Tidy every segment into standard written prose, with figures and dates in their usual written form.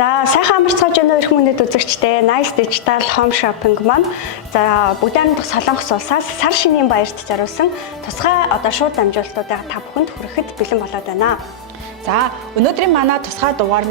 За сайхан амарцгааж өнөө ирэх мөндөд үзэгчдээ Nice Digital Home Shopping маань за бүдүүн дахь Солонгос улсаас сар шинийн баярт зориулсан тусгай шууд амжилтуудыг та бүхэнд хүрэхэд бэлэн болоод байна. За өнөөдрийн манай тусгай дугаар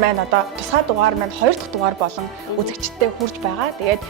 маань хоёр дахь дугаар болон үзэгчдэд хүрж байгаа. Тэгээд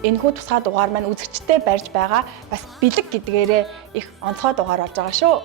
энэхүү тусгай дугаар маань үзэгчдэд барьж байгаа бас бэлэг гэдгээрээ их онцгой дугаар болж байгаа шүү.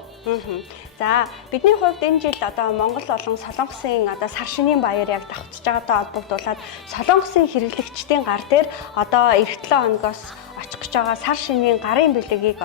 За бидний хувьд энэ жил Монгол болон Солонгосын сар шинийн баяр яг давхцаж байгаатай холбогдуулаад Солонгосын хэрэглэгчдийн гар дээр эх 7 хоногоос очих гэж байгаа сар шинийн гарын бэлэгийг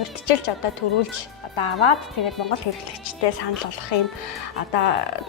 урьдчилж төрүүлж аваад тэгээд Монгол хэрэглэгчдэд санал болгох юм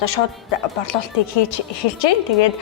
шууд борлуулалтыг хийж эхэлж байна. Тэгээд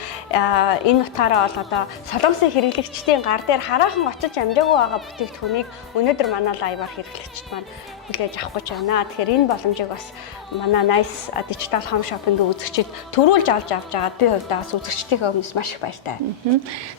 энэ утгаараа бол Солонгосын хэрэглэгчдийн гар дээр хараахан очиж амжаагүй байгаа бүтээгдэхүүнийг өнөөдөр манай лайваар хэрэглэгчд маань хүлээж авах гэж байна. Тэгэхээр энэ боломжийг бас манай Nice Digital Home Shopping-ийн үзэгчид төрүүлж авч байгаа. Би хувьдаа бас үзэгчдийнхээ өмнөөс маш их баяртай.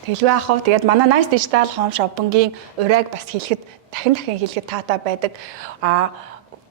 Тэгэлгүй ах уу. Тэгээд манай Nice Digital Home Shopping-ийн урайг бас хэлэхэд дахин хэлэхэд таатай байдаг.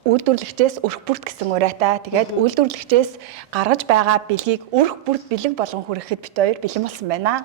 Үйлдвэрлэгчээс өрх бүрт гэсэн урайтай. Тэгээд үйлдвэрлэгчээс гаргаж байгаа бэлгийг өрх бүрт бэлэг болгон хүрэхэд бит хоёр бэлэн болсон байна.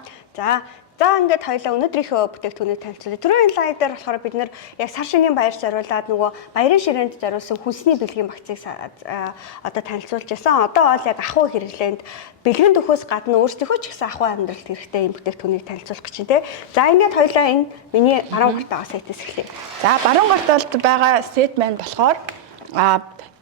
За ингээд хоёлаа өнөөдрийнхөө бүтээгдэхүүнийг танилцуулъя. Түрүүний лайв дээр болохоор бид нэр яг сар шинийн баяр зориулаад баярын ширээнд зориулсан хүнсний бэлгийн багцыг танилцуулж байсан. Одоо бол яг ахуй хэрэглээнд бэлгэн төхөөс гадна өөрсдийнхөө ч гэсэн ахуй амьдралд хэрэгтэй юм бүтээгдэхүүнийг танилцуулах гэж байна. За ингээд хоёлаа энэ миний баруун гартаа сетээс эхлэе. За баруун гарталд байгаа сет маань болохоор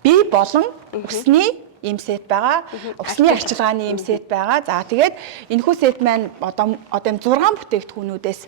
бие болон өсний ийм сет байгаа. Усны арчилгааны ийм сет байгаа. За тэгээд энэхүү сет маань одоо 6 бүтээгдэхүүнүүдээс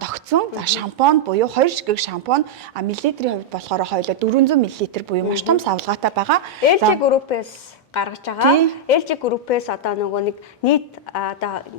тогтсон. За шампунь буюу 2 ширхэг шампунь миллилитрийн хувьд болохоор хоёулаа 400 мл буюу маш том савлгаатай байгаа. LG Group-ээс гаргаж байгаа. LG Group-ээс нэг нийт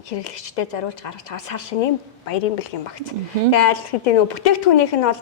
хэрэглэгчдэд зориулж гаргаж байгаа сар шинийн баярын бэлгийн багц. Тэгээд бүтээгдэхүүнийх нь бол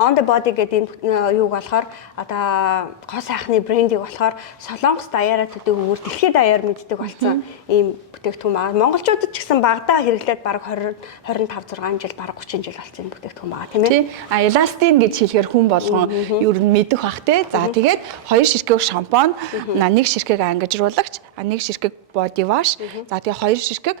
On the body гэдэг юуг болохоор гоо сайхны брендийг болохоор Солонгос даяараа төдөө өөр дэлхийд даяар мэддэг болсон ийм бүтээгдэхүүн байгаа. Монголчуудад ч гэсэн багадаа хэрэглээд бараг 25 6 жил бараг 30 жил болсон юм бүтээгдэхүүн байгаа тийм ээ. Эластин гэж хэлэхээр хүн болгон ер нь мэдэх бах те. За тэгээд 2 ширхэг шампунь, 1 ширхэг ангижруулагч, 1 ширхэг body wash, за тэгээд 2 ширхэг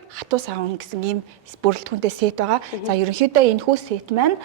хатуу савн гэсэн ийм бүрэлдэхүүнтэй сет байгаа. За ерөнхийдөө энэхүү сет маань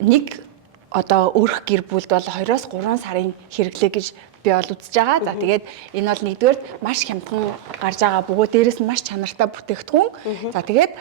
нэг өрх гэр бүлд бол 2-3 сарын хэрэглээ гэж би бол үзэж байгаа. За тэгээд энэ бол нэгдүгээр маш хямдхан гарч байгаа бөгөөд дээрэс нь маш чанартай бүтээгдэхүүн. За тэгээд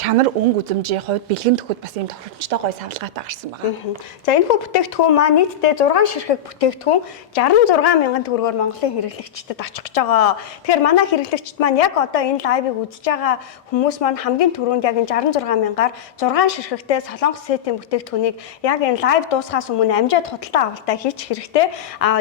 чанар өнгө үзэмжийн хувьд бэлгэн төхөд бас ийм тохиромжтой гоё савлгаатай гарсан байгаа. За энэхүү бүтээгдэхүүн маань нийтдээ 6 ширхэг бүтээгдэхүүн 66 мянган төгрөгөөр Монголын хэрэглэгчдэд очих гэж байгаа. Тэгэхээр манай хэрэглэгчд маань яг энэ лайвыг үзэж байгаа хүмүүс маань хамгийн түрүүнд яг энэ 66 мянгаар 6 ширхэгтэй Солонгос сетийн бүтээгдэхүүнийг яг энэ лайв дуусахаас өмнө амжаад худалдаа авалтаа хийчих хэрэгтэй.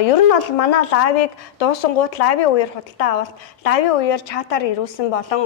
Ер нь бол манай лайвыг дуусангууд лайвын үеэр худалдаа авалт, лайвын үеэр чатаар ирүүлсэн болон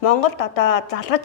Монголд залгаж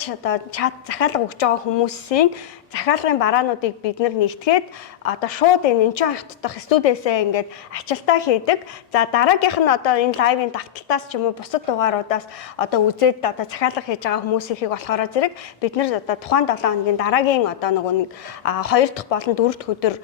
чат захиалга өгч байгаа хүмүүсийн захиалгын бараануудыг бид нэгтгээд шууд энэ хотод дах студиэсээ ингээд ачаалтаа хийдэг. За дараагийнх нь энэ лайвын давталтаас ч юм уу бусад дугааруудаас үзээд захиалга хийж байгаа хүмүүсийнхийг болохоор зэрэг бид тухайн 7 хоногийн дараагийн 2 дахь болон 4 дахь өдөр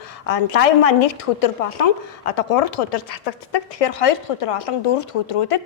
лайв маань 1 дахь өдөр болон 3 дахь өдөр цацагддаг. Тэгэхээр 2 дахь өдөр болон 4 дахь өдрүүдэд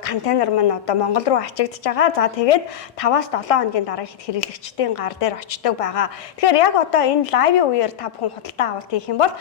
контейнер маань Монгол руу ачигдж байгаа. За тэгээд 5-7 хоногийн дараа хэрэглэгчдийн гар дээр очдог байгаа. Тэгэхээр яг энэ лайвын үеэр та бүхэн худалдаа авалт хийх юм бол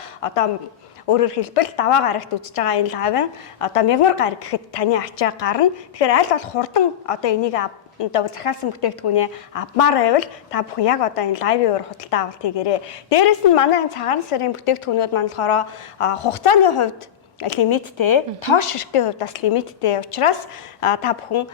өөрөөр хэлбэл даваа гарагт үзэж байгаа энэ лайв нь мягмар гараг гэхэд таны ачаа гарна. Тэгэхээр аль болох хурдан энийг захиалсан бүтээгдэхүүнээ авмаар байвал та бүхэн яг энэ лайвын үеэр худалдаа авалт хийгээрэй. Дээрээс нь манай цагаан сарын бүтээгдэхүүнүүд маань болохоор хугацааны хувьд лимиттэй, тоош ширхгийн хувьд бас лимиттэй учраас та бүхэн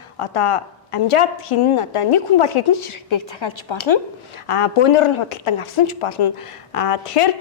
амжаад нэг хүн бол хэдэн ширхтийг захиалж болно. Бөөнөр нь худалдан авсан ч болно. Тэгэхээр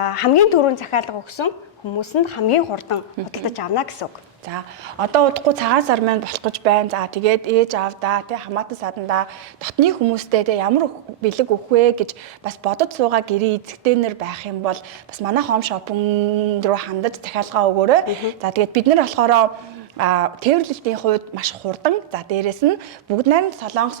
хамгийн түрүүнд захиалга өгсөн хүмүүс нь хамгийн хурдан худалдаж авна гэсэн үг. За удахгүй цагаан сар маань болох гэж байна. За тэгээд ээж аавдаа хамаатан садандаа дотны хүмүүстэй ямар бэлэг өгөх вэ гэж бас бодож суугаа гэрээ эзэгтэйнэр байх юм бол бас манай Home Shopping руу хандаж захиалгаа өгөөрэй. За тэгээд бид нар болохоор тээвэрлэлтийн хувьд маш хурдан. За дээрэс нь бүгд найрамд Солонгос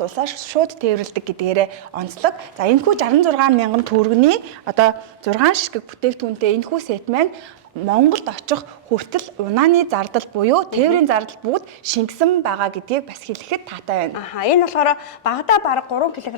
улсаас шууд тээвэрлдэг гэдгээрээ онцлог. За энэхүү 66 мянган төгрөгийн 6 ширхэг бүтээгдэхүүнтэй энэхүү сет маань Монголд очих хүртэл унааны зардал буюу тээврийн зардал бүгд шингэсэн байгаа гэдгийг бас хэлэхэд таатай байна. Энэ болохоор багадаа бараг 3 кг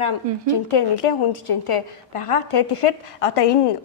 жинтэй, нэлээд хүнд жинтэй байгаа. Тэгэхээр одоо энэ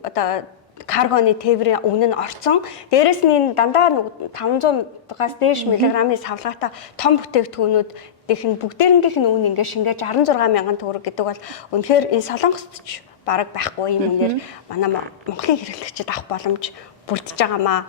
каргоны тээврийн өмнө нь орцсон. Дээрэс нь энэ дандаа 500-аас дээш миллиграммын савлгаатай том бүтээгдэхүүнүүд дэх нь бүгдээрнгийнх нь үн ингээ шингээ 66 мянган төгрөг гэдэг бол үнэхээр энэ Солонгост ч бараг байхгүй юм үнээр манай Монголын хэрэглэгчид авах боломж бүрдэж байгаамаа.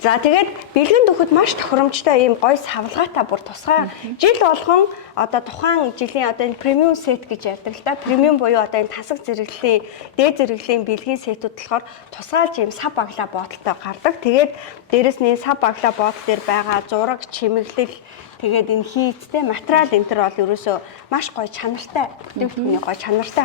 За тэгээд бэлгэн дөхөд маш тохиромжтой ийм гоё савлгаатай бүр тусгай жил болгон одоо тухайн жилийн одоо энэ премиум сет гэж ярьдаг л да. Премиум буюу одоо энэ тасаг зэрэглэлийн дээд зэрэглэлийн бэлгийн сетүүд болохоор тусгайлж ийм сав баглаа бодолтой гардаг. Тэгээд дээрэс нь сав баглаа бодол дээр байгаа зураг, чимэглэл тэгээд энэ хийцтэй материал энэ төр бол ерөөсөө маш гоё чанартай бүтээгдэхүүний гоё чанартай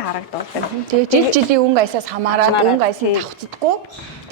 харагдуулдаг. Тэгээд жилийн өнгө аясаас хамаараад өнгө аяс нь давхцдаггүй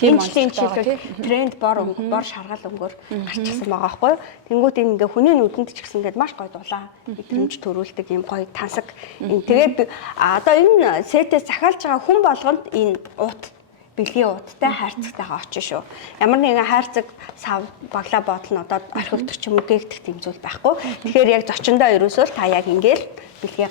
тийм онцлогтой тренд бор шаргал өнгөөр гарчихсан байгаа байхгүй юу. Тэнгүүд энэ ингээ хүний нүдэнд ч гэсэн ингээд маш гоё дулаан мэдрэмж төрүүлдэг юм гоё тансаг. Тэгээд одоо энэ сетээс захиалж байгаа хүн болгонд энэ уут бэлгийн ууттай хайрцагтайгаа очиж шүү. Ямар нэгэн хайрцаг сав баглаа бодол нь одоо орхигдох ч юм уу гээгдэх тийм зүйл байхгүй. Тэгэхээр яг зочиндоо ерөөсөө та яг ингээл бэлгээ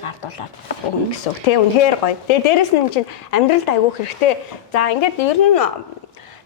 гардуулаад өгнө гэсэн үг. Тэ үнэхээр гоё. Тэгээ дээрэс нь чинь амьдралд айгүй хэрэгтэй. За ингээд ер нь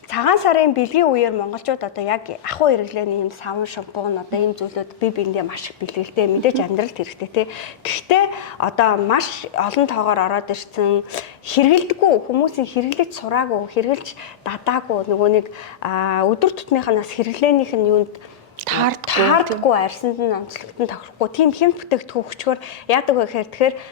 цагаан сарын бэлгийн үеэр монголчууд одоо яг ахуй хэрэглээний юм савн шампунь одоо ийм зүйлүүд бие биендээ маш их бэлгэлтэй мэдээж амьдралд хэрэгтэй те. Гэхдээ одоо маш олон тоогоор ороод ирсэн хэрэгэлдэггүй хүмүүсийн хэрэглэж сураагүй хэрэглэж дадаагүй нөгөө нэг өдөр тутмынханаас хэрэглээнийх нь юунд таардаггүй арьсанд нь онцлогдсон тохирохгүй тийм хэмт бүтээгдэхүүн хүчгээр яадаг вэ гэхээр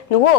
нөгөө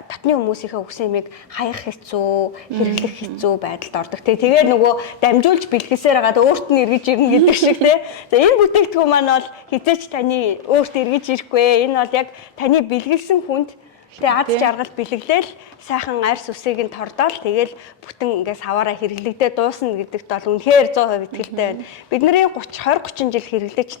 татны хүмүүсийнхээ өгсөн юмыг хаях хэцүү, хэрэглэх хэцүү байдалд ордог. Тэгээд нөгөө дамжуулж бэлгэсээр хагаад өөрт нь эргэж ирнэ гэдэг шиг те. За энэ бүтээгдэхүүн маань бол хизээч таны өөрт эргэж ирэхгүй. Энэ бол яг таны бэлгэлсэн хүнд тэгээ аз жаргал бэлэглээл сайхан арьс үсийг нь тордоол тэгэл бүтэн ингээ саваараа хэрэглэгдээ дуусна гэдэгт бол үнэхээр 100% итгэлтэй байна. Бидний 20-30 жил хэрэглэж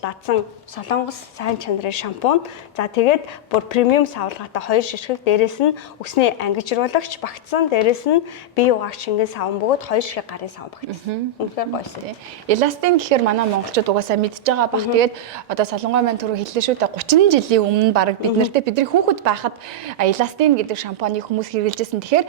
дадсан Солонгос сайн чанарын шампунь. За тэгээд бүр премиум савлгаатай 2 ширхэг, дээрэс нь өсний ангижруулагч багтсан, дээрэс нь бие угаагч шингэн савн бөгөөд 2 ширхэг гарын савн багтсан. Үнэхээр гойсон. Эластин гэхээр манай монголчууд угаасаа мэдж байгаа бах. Тэгээд одоо Солонгой маань түрүү хэллээ шүү дээ 30 жилийн өмнө баг бидний хүүхэд байхад эластин гэдэг шампуныг хүмүүс хэрэгжилжсэн. Тэгэхээр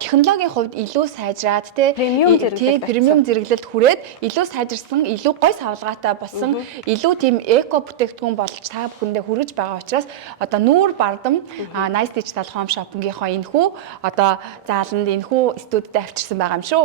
технологийн хувьд илүү сайжраад премиум зэрэглэлд хүрээд илүү сайжирсан, илүү гой савлгаатай болсон, илүү тийм эко бүтээгдэхүүн болж та бүхэндээ хүрэж байгаа учраас одоо нүүр бардам Nice Digital Home Shopping-ийнхоо энэхүү одоо зааланд энэхүү студид авчирсан байгаа юм шүү.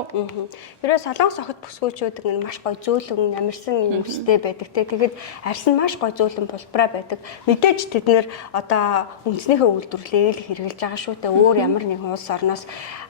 Ерөө солонгос охид бүсгүүчүүд ингэ маш гоё зөөлөн намирсан юм өстэй байдаг те. Тэгээд арьс нь маш гоё зөөлөн пулбараа байдаг. Мэдээж тэд нэр одоо үндснийхээ үйлдвэрлэлээ хэрэгжилж байгаа шүү дээ. Өөр ямар нэгэн улс орноос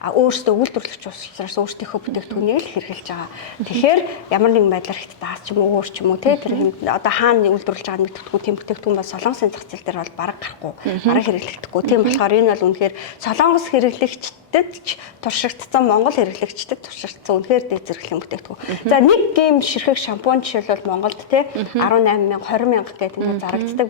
өөрсдөө үйлдвэрлэгч учраас өөрсдийнхөө бүтээгдэхүүнийг л хэрэгжилж байгаа. Тэгэхээр ямар нэгэн байдлаар хэд даас ч юм уу өөр ч юм уу те тэр одоо хаана үйлдвэрлэж байгааг мэддэхгүй тийм бүтээгдэхүүн бол солонгосын зах зээл дээр бол бараг гарахгүй, бараг хэрэглэгдэхгүй. Тийм болохоор энэ бол үнэхээр солонгос хэрэглэгчдэд ч туршигдсан, монгол хэрэглэгчдэд туршигдсан үнэхээр дээд зэрэглэлийн бүтээгдэхүүн. За нэг гейм ширхэг шампунь жишээлбэл Монголд те 18,000, 20,000 гэдэг ингээд зарагддаг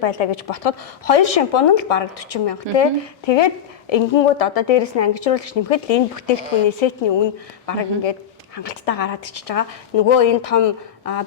байлаа гэж ботход 2 шампунь нь л бараг 40,000 те. Тэгээд ингэнгүүт одоо дээрэс нь ангижруулагч нэмэхэд л энэ бүтээгдэхүүний сетний үн бараг ингээд хангалттай гараад ичиж байгаа. Нөгөө энэ том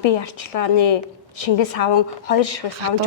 бие арчилгааны шингэн савн 2 ширхэг савн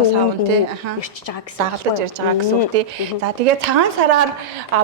ирчиж байгаа гэсэн дагалдаж ярьж байгаа гэсэн үг тий. За тэгээд цагаан сараар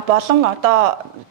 болон одоо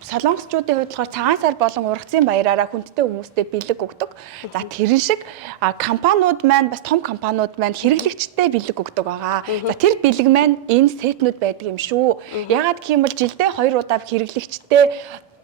солонгосчуудын хувьд болохоор цагаан сар болон ургацын баяраараа хүндтэй хүмүүстээ бэлэг өгдөг. За тэрэн шиг компаниуд маань бас том компаниуд маань хэрэглэгчтэй бэлэг өгдөг байгаа. За тэр бэлэг маань энэ сетнүүд байдаг юм шүү. Ягаад гэх юм бол жилдээ 2 удаа хэрэглэгчтэй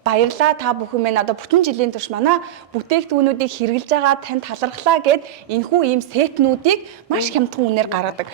баярлаа та бүхэн минь одоо бүтэн жилийн турш манай бүтээгдэхүүнүүдийг хэрэгжилж байгаа танд талархлаа гэд энэхүү ийм сетнүүдийг маш хямдхан үнээр гаргадаг.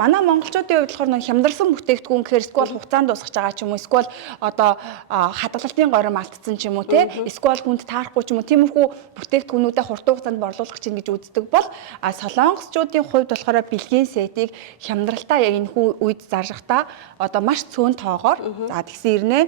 Манай монголчуудын хувьд болохоор нэг хямдарсан бүтээгдэхүүн гэхээр эсвэл хугацаанд дуусгаж байгаа ч юм уу эсвэл одоо хадгалалтын горим алдсан ч юм уу те эсвэл хүнд таарахгүй ч юм уу тиймэрхүү бүтээгдэхүүнүүдэд хурдан хугацаанд борлуулах чинь гэж үздэг бол солонгосчуудын хувьд болохоор бэлгийн сетийг хямдралтай яг энэхүү үед заржахтаа одоо маш цөөн тоогоор за тэгсэн ирнэ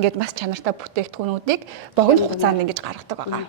ингээд бас чанартай бүтээгдэхүүнүүдийг богино хугацаанд ингэж гаргадаг байгаа.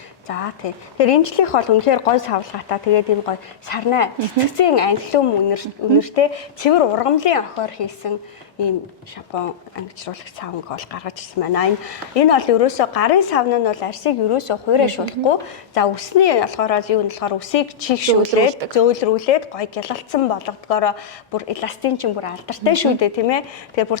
За тий. Тэгэхээр энэ жилийнх бол үнэхээр гой савлгаатай. Тэгээд энэ гой сарнай цэцгийн англиум үнэртэй цэвэр ургамлын охоор хийсэн ийм шампунь ангижруулах савнг бол гаргаж ирсэн байна. Энэ бол ерөөсөө гарын савн нь бол арсыг ерөөсөө хуурайшуулахгүй. За үсний болохоор юу нь болохоор үсийг чийгшүүлээд зөөлрүүлээд гоё гялалцсан болгодгоороо бүр эластин чинь бүр алдартай шүү дээ тийм ээ. Тэгээ бүр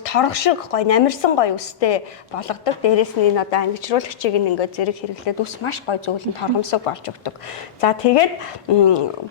торох шиг гоё намирсан гоё үстэй болгодог. Дээрээс нь энэ одоо ангижруулагчийг ингээд зэрэг хэрэглээд үс маш гоё зөөлөн торгомсог болж өгдөг. За тэгээд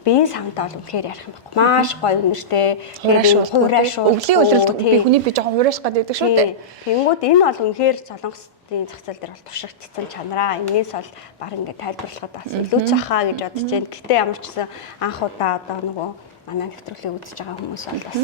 биеийн савнтаа бол үнэхээр ярих юм байхгүй. Маш гоё үнэртэй. Хуурайшуул. Өвлийн үйлрэлд би хүний би жоохон хуурайш гэдэг шүү дээ. Тэнгүүд энэ бол үнэхээр солонгосын зах зээл дээр бол туршигдсан чанараа. Энээс бол баг ингээд тайлбарлахад бас илүү цахаа гэж бодож байна. Гэтэ ямар ч гэсэн анх удаа одоо нөгөө манай нэвтрүүлгийг үзэж байгаа хүмүүс бол бас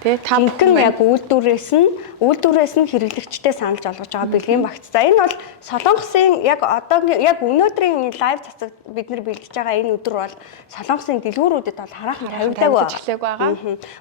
тэгээ тамган яг үйлдвэрээс нь хэрэглэгчтэй саналж олгож байгаа бэлгийн багц. За энэ бол солонгосын яг одоогийн яг өнөөдрийн лайв цацаг бид нар бэлдэж байгаа энэ өдөр бол солонгосын дэлгүүрүүдэд бол хараахан тавигдаагүй байгаа.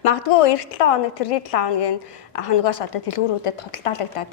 Магадгүй эх 7 хоног тэрний 7 хоногийн хоногоос одоо дэлгүүрүүдэд худалдаалагдаад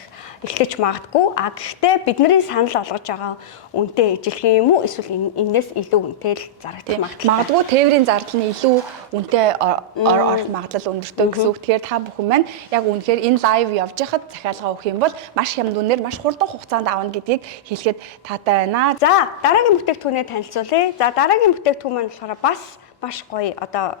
эхлэж магадгүй. А гэхдээ бидний санал олгож байгаа үнэтэй ижилхэн юм уу эсвэл энэс илүү үнэтэй л зарагдах магадлал. Магадгүй тээврийн зардал нь илүү үнэтэй орох магадлал өндөртэй гэсэн үг. Тэгэхээр та бүхэн маань яг үнэхээр энэ лайв явж хахад захиалга өгөх юм бол маш хямд үнээр маш хурдан хугацаанд аавна гэдгийг хэлэхэд таатай байна. За дараагийн бүтээгдэхүүнээ танилцуулъя. За дараагийн бүтээгдэхүүн маань болохоор бас маш гоё одоо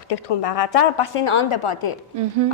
бүтээгдэхүүн байгаа. За бас энэ On the Body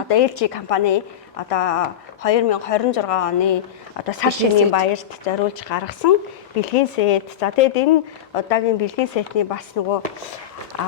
одоо LG компани одоо 2026 оны одоо сар шинийн баярт зориулж гаргасан бэлгийн сет. За тэгээд энэ удаагийн бэлгийн сетний бас нөгөө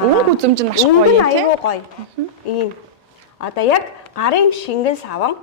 өнгө үзэмж нь маш гоё юм тийм. Аюу гоё. Ийм одоо яг гарын шингэн саван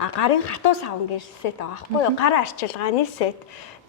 гарын хатуу саван гэж сет байгаа байхгүй юу? Гар арчилгааны сет.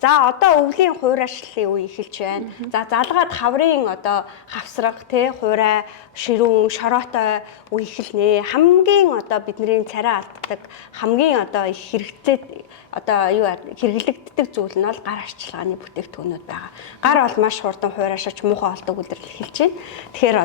За одоо өвлийн хуурайшлалын үе эхэлж байна. За залгаад хаврын одоо хавсраг тий хуурай, ширүүн, шороотой үе эхэлнэ. Хамгийн одоо бидний царай алддаг, хамгийн одоо их хэрэгцээд одоо юу хэрэглэгддэг зүйл нь бол гар арчилгааны бүтээгдэхүүнүүд байгаа. Гар бол маш хурдан хуурайшиж муухай болдог үлрэл эхэлж байна. Тэгэхээр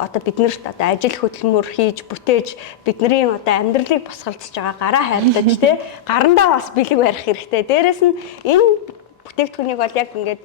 одоо биднэрт одоо ажил хөдөлмөр хийж бүтээж бидний одоо амьдралыг босголдож байгаа гараа хайрлаж тий гарандаа бас бэлэг барих хэрэгтэй. Дээрэс нь энэ бүтээгдэхүүнийг бол яг ингээд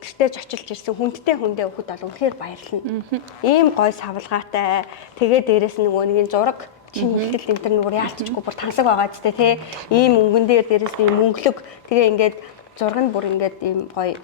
гэртээ зочилж ирсэн хүндтэй хүндээ өгөхөд бол үнэхээр баярлна. Ийм гой савлгаатай. Тэгээ дээрэс нь нөгөө нэг зураг чинь хөлтөл энэ төр нүгээр яалтчгүй бүр тансаг байгаа ч тий. Ийм өнгөн дээр дээрэс нь мөнгөлөг. Тэгээ ингээд зураг нь бүр ингээд ийм гой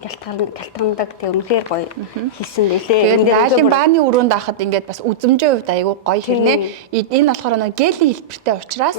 гялтгандаг тэг үнэхээр гоё хийсэн лээ. Тэгээд айлын бааны өрөөнд ахад ингээд бас үзэмжийн хувьд айгүй гоё хэрнээ. Энэ болохоор нэг гелийн хэлбэртэй учраас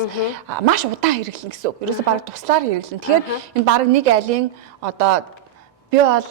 маш удаан хэрэглэн гэсэн үг. Ерөөсө баг туслаар хэрэглэн. Тэгэхээр энэ баг нэг айлын одоо би бол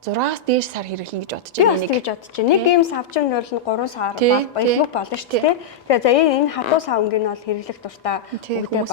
6-аас дээш сар хэрэглэн гэж бодож байна. Нэг гэж бодож байна. Нэг ийм савчин нь 3 сар Facebook болно шүү дээ. Тэгээ за энэ хатуу савнгийн бол хэрэглэх дуртай хүмүүс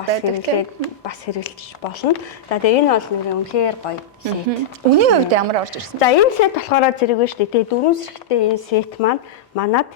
бас хэрэглэж болно. За тэгээ энэ бол нэр үнэхээр гоё сет. Үнийн хувьд ямар орж ирсэн? За энэ сет болохоор зэрэг байна шүү дээ. Тэгээ 4 сэрэгтэй энэ сет маань манад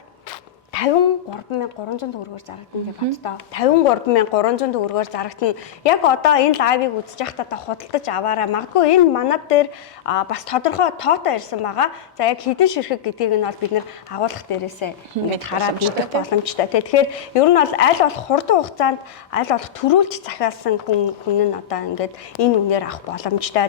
53300 төгрөгөөр зарагдана гэж боддоо. 53300 төгрөгөөр зарагдана. Яг одоо энэ лайвыг үзэж байхдаа худалдаж аваарай. Магадгүй энэ манад дээр бас тодорхой тоотой ирсэн байгаа. За яг хэдэн ширхэг гэдгийг нь бол бид нэр агуулгах дээрээсээ ингээд хараад мэдэх боломжтой. Тэгэхээр ер нь бол аль болох хурдан хугацаанд аль болох төрүүлж захиалсан хүн нь одоо ингээд энэ үнээр авах боломжтой.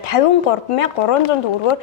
53300 төгрөгөөр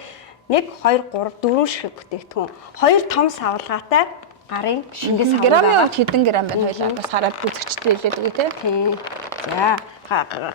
1 2 3 4 ширхэг бүтээгдэхүүн. 2 том савлгаатай гарын шингэн савн грамын хувьд хэдэн грамм байна хоёлаа бас хараад үзэгчтэй хэлээд үгүй тий. За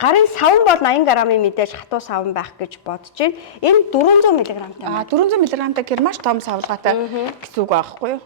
гарын савн бол 80 грамын мэдээж хатуу савн байх гэж бодож байна. Энэ 400 мг-тай. 400 мг-тай гэр маш том савлгаатай гэсэн үг байхгүй юу?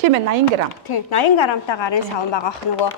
Тийм ээ 80 г. Тийм 80 грамтай гарын савн байгаа ах нөгөө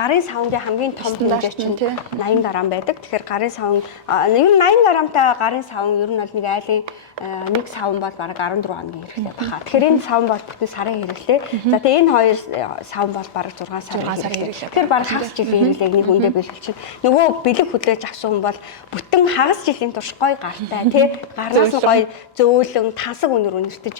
гарын савнгийн хамгийн том хэмжээ чинь 80 грамм байдаг. Тэгэхээр гарын савн ер нь 80 грамтай гарын савн ер нь бол нэг айлын нэг савн бол бараг 14 хоногийн хэрэгтэй баха. Тэгэхээр энэ савн бол бүтэн сарын хэрэглээ. За тэгээ энэ хоёр савн бол бараг 6 сарын хэрэглээ. Тэгэхээр бараг хагас жилийн хэрэглээг нэг хүндээ бэлгэлж чинь нөгөө бэлэг хүлээж авсан хүн бол бүтэн хагас жилийн турш гой гартай тий гарнаас нь гой зөөлөн тансаг өнөр өнөртөж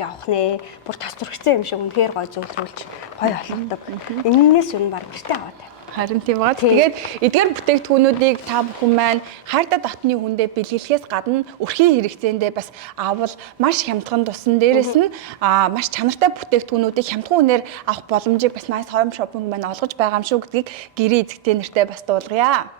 явах нэ. Бүр тас зүрхцэн юм шиг үнэхээр гой зөвлөрүүлж гоё болгодог. Энээс юу баг гэртээ аваад байна. Харин тийм ба. Тэгээд эдгээр бүтээгдэхүүнүүдийг та бүхэн маань хайртай дотны хүндээ бэлгэлэхээс гадна өрхийн хэрэгцээндээ бас авал маш хямдхан тусна. Дээрээс нь маш чанартай бүтээгдэхүүнүүдийг хямдхан үнээр авах боломжийг бас Nice Home Shopping маань олгож байгаа юм шүү гэдгийг гэрээ эзэгтэй нэртэй бас дуулгая.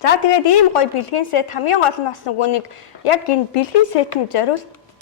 За тэгээд ийм гоё бэлгийн сет хамгийн гол нь бас нөгөө нэг яг энэ бэлгийн сетний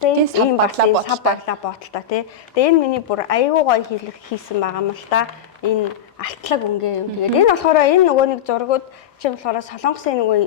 ийм сав баглаа боталтай тий. Тэгээ энэ миний бүр аюу гой хийсэн байгаа юм л та. Энэ алтлаг өнгөө юм. Тэгээд энэ болохоор энэ нөгөө нэг зургууд чи болохоор Солонгосын нөгөө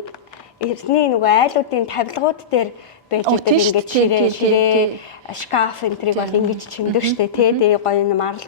эрдний нөгөө айлуудын тавилгууд дээр байж байгаа ингээд ширээ шкаф энтриг бол ингэж чимдэг штэ тий. Тэгээ гоё юм марл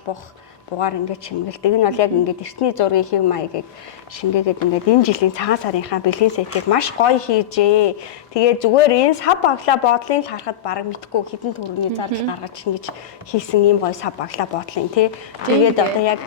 бугаар ингээд чимгэлдэг. Энэ бол яг ингээд эртний зургийн хэв маягийг шингээгээд ингээд энэ жилийн цагаан сарынхаа бэлгийн сэтийг маш гоё хийжээ. Тэгээ зүгээр энэ сав баглаа боотлыг харахад бараг мэдгүй хідэн төгрөгийн зардал гаргаж ингэж хийсэн ийм гоё сав баглаа боотлын тий. Тэгээд одоо яг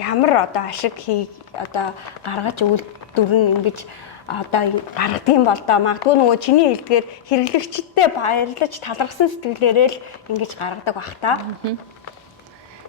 ямар одоо ашиг одоо гаргаж өгдөрн ингэж одоо гаргадığım бол доо магадгүй нөгөө чиний хэлдгээр хэрэглэгчдтэй баярлаж талархсан сэтгэлээрээ л ингэж гаргадаг бах та.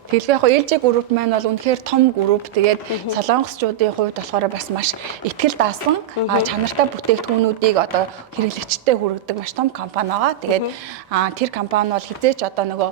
Тэгэлгүй яг LG групп маань бол үнэхээр том групп. Тэгээд солонгосчуудын хувьд болохоор бас маш ихтгэл даасан чанартай бүтээгдэхүүнүүдийг одоо хэрэглэгчдэд хүргэдэг маш том компани байгаа. Тэгээд тэр компани бол хизээч одоо нөгөө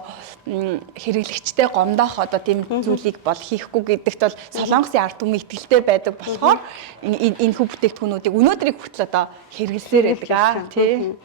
хэрэглэгчдэд гомдоох одоо тийм зүйлийг бол хийхгүй гэдэгт бол солонгосын ард түмэн итгэлтэй байдаг болохоор энэ хүү бүтээгдэхүүнүүдийг өнөөдрийг хүртэл одоо хэрэглэсээр байдаг тий.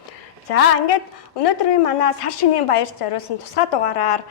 За ингээд өнөөдрийн манай сар шинийн баяр зориулсан тусгай дугаараар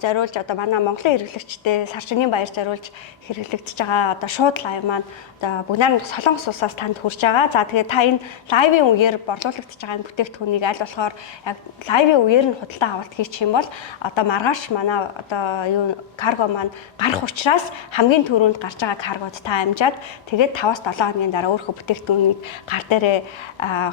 зориулж одоо манай Монголын хэрэглэгчтэй сар шинийн баяр зориулж хэрэглэгдэж байгаа одоо шууд лайв маань одоо бүгнаар нь Солонгос улсаас танд хүрж байгаа. За тэгээд та энэ лайвын үеэр борлуулагдаж байгаа энэ бүтээгдэхүүнийг аль болохоор яг лайвын үеэр нь худалдаа авалт хийчих юм бол одоо маргааш манай одоо юу карго маань гарах учраас хамгийн түрүүнд гарч байгаа каргод та амжаад тэгээд 5-7 хоногийн дараа өөрийнхөө бүтээгдэхүүнийг гар дээрээ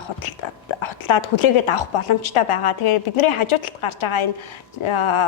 худалдаад хүлээгээд авах боломжтой байгаа. Тэгээд бидний хажуу талд гарч байгаа энэ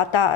одоо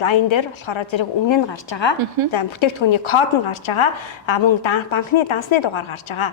лайн дээр болохоор зэрэг өмнө нь гарч байгаа. За бүтээгдэхүүний код нь гарч байгаа. Мөн банкны дансны дугаар гарч байгаа.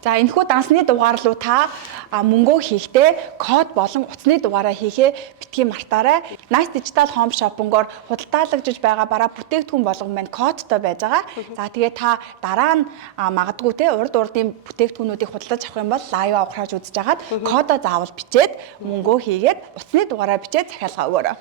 За энэхүү дансны дугаар руу та мөнгөө хийхдээ код болон утасны дугаараа хийхээ битгий мартаарай. Nice Digital Home Shopping-оор худалдаалагдж байгаа бараа бүтээгдэхүүн болгон маань кодтой байж байгаа. За тэгээ та дараа нь магадгүй те урдын бүтээгдэхүүнүүдийг худалдаж авах юм бол лайв авахраж үзэж хагаад кодоо заавал бичээд мөнгөө хийгээд утасны дугаараа бичээд захиалга өгөөрэй.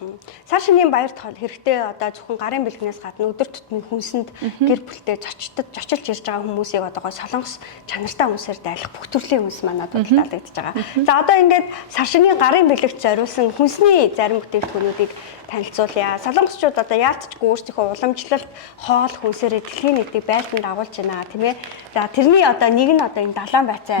Сар шинийн баярт хэрэгтэй одоо зөвхөн гарын бэлгнээс гадна өдөр тутмын хүнсэнд гэр бүлтэй зочилж ирж байгаа хүмүүсийг одоо солонгос чанартай хүмүүсээр дайлах бүх төрлийн хүнс манад худалдаалагдж байгаа. За одоо ингээд сар шинийн гарын бэлэгт зориулсан хүнсний зарим бүтээгдэхүүнүүдийг танилцуулъя. Солонгосчууд одоо яалтчгүй өөрсдийнхөө уламжлалт хоол хүнсээр дэлхийн нийтийг байлданд агуулж байна тийм ээ. За тэрний одоо нэг нь одоо энэ далайн байцаа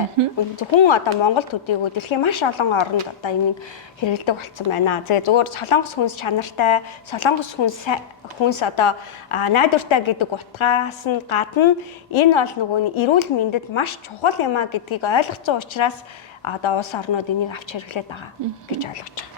зөвхөн одоо Монгол төдийгүй дэлхийн маш олон орнд одоо энийг хэрэгэлдэг болсон байна. Зүгээр солонгос хүнс чанартай, солонгос хүнс одоо найдвартай гэдэг утгаас нь гадна энэ бол нөгөө эрүүл мэндэд маш чухал юм а гэдгийг ойлгоцсон учраас одоо улс орнууд энийг авч хэрэглээд байгаа гэж ойлгож байгаа.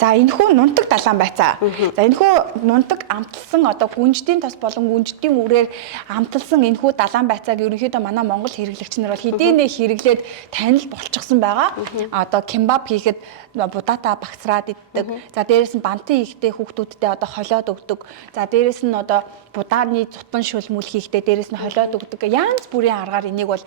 За энэхүү нунтаг далайн байцаа. За энэхүү нунтаг амталсан одоо гүнждийн тос болон гүнждийн үрээр амталсан энэхүү далайн байцааг ерөнхийдөө манай Монгол хэрэглэгч нар бол хэдийнэ хэрэглээд танил болчихсон байгаа. Одоо кебаб хийхэд будаатай багцраад иддэг. За дээрэс нь бантын хийхдээ хүүхдүүдтэй одоо холиод өгдөг. За дээрэс нь одоо будааны зутан шүлмүл хийхдээ дээрэс нь холиод өгдөг. Янз бүрийн аргаар энийг бол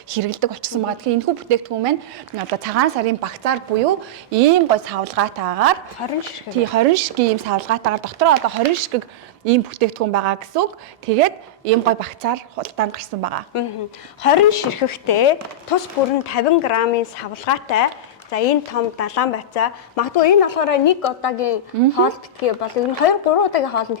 хэрэглэдэг болчихсон байгаа. Тэгэхээр энэхүү бүтээгдэхүүн маань одоо цагаан сарын багцаар буюу ийм гой савлгаатайгаар 20 ширхэг ийм савлгаатайгаар дотроо одоо 20 ширхэг ийм бүтээгдэхүүн байгаа гэсэн үг. Тэгээд ийм гой багцаар худалдаанд гарсан байгаа. 20 ширхэгтэй тус бүрэн 50 грамын савлгаатай. За энэ том далайн байцаа магадгүй энэ болохоор нэг удаагийн хоол битгий бол энэ 2-3 удаагийн хоолнд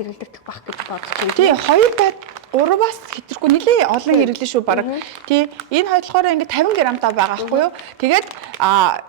хэрэглэгдэх байх гэж бодож байна. Тий 2-3-аас хэтэрхгүй нэлээ олон хэрэглэн шүү баг. Тий энэ хоёрболохоор ингээд 50 грамтай байгаа байхгүй юу? Тэгээд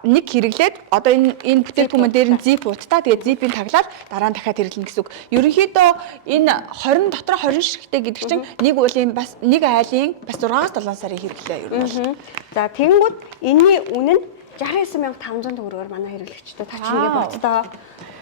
нэг хэрэглээд одоо энэ бүтээгдэхүүн дээр нь зип утаа. Тэгээд зипийг таглаад дараа нь дахиад хэрэглэнэ гэсэн үг. Ерөнхийдөө энэ 20 дотор 20 ширхэгтэй гэдэг чинь нэг уулын бас нэг айлын бас 6-7 сарын хэрэглээ ер нь. За тэгэнгүүт энэний үнэ нь 69500 төгрөгөөр манай хэрэглэгчтэй та ч ингэ боддоо.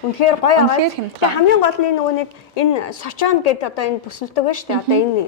Үнэхээр гоё аваад. Тэгээ хамгийн гол нь нөгөө нэг энэ Сочон гэдэг одоо энэ бүсэлдэг байна шүү дээ. Одоо энэ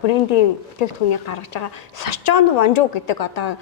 брендийн бүтээгдэхүүнийг гаргаж байгаа Сочон Вонжу гэдэг одоо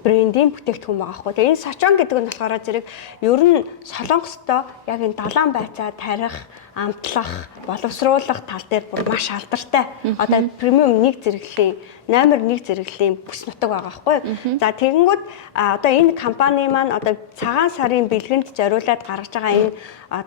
брендийн бүтээгдэхүүн байгаа хгүй. Тэгээ энэ Сочон гэдэг нь болохоор зэрэг ер нь солонгостой яг энэ далайн байцаа тарих, амтлах, боловсруулах тал дээр бүр маш алдартай. Одоо премиум 1 зэрэглэлийн номер 1 зэрэглэлийн бүс нутаг байгаа хгүй. За тэгэнгүүт одоо энэ компани маань одоо цагаан сарын бэлгэнд зориулаад гаргаж байгаа энэ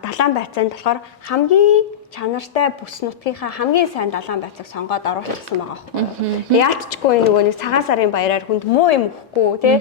далайн байцаанд болохоор хамгийн чанартай бүс нутгийнхаа хамгийн сайн далайн байцааг сонгоод оруулчихсан байгаа байхгүй. Яалтчгүй нөгөө нэг цагаан сарын баяраар хүнд муу юм өгөхгүй тий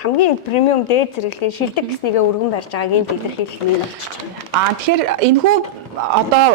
хамгийн премиум дээд зэрэглэлийн шилдэг гэснийгээ өргөн барьж байгааг энд илэрхийлэх нь болчихж байгаа. Тэгэхээр энэхүү одоо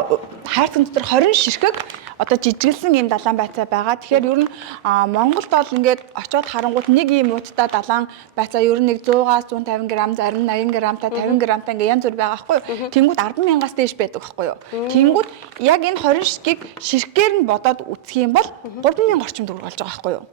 хайрцаг дотор 20 ширхэг одоо жижиглсэн юм далайн байцаа байгаа. Тэгэхээр ер нь Монголд бол ингээд очиод харангуут нэг юм ууттай далайн байцаа ер нь нэг 100-аас 150 г, зарим 80 г-тай 50 г-тай ингээд янз бүр байгаа байхгүй юу? Тэнгүүд 10,000-аас дээш байдаг байхгүй юу? Тэнгүүд яг энэ 20 ширхгийг ширхгээр нь бодоод үсэх юм бол 3,000 орчим төгрөг болж байгаа байхгүй юу?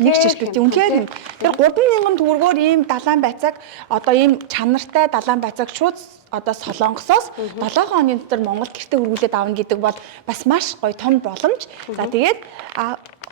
Нэг ширхэг тийм үнэхээр тэр 3,000 төгрөгөөр ийм далайн байцааг одоо ийм чанартай далайн байцааг шууд одоо Солонгосоос 7 оны дотор Монгол гэртээ хөргүүлээд авна гэдэг бол бас маш гоё том боломж. За тэгээд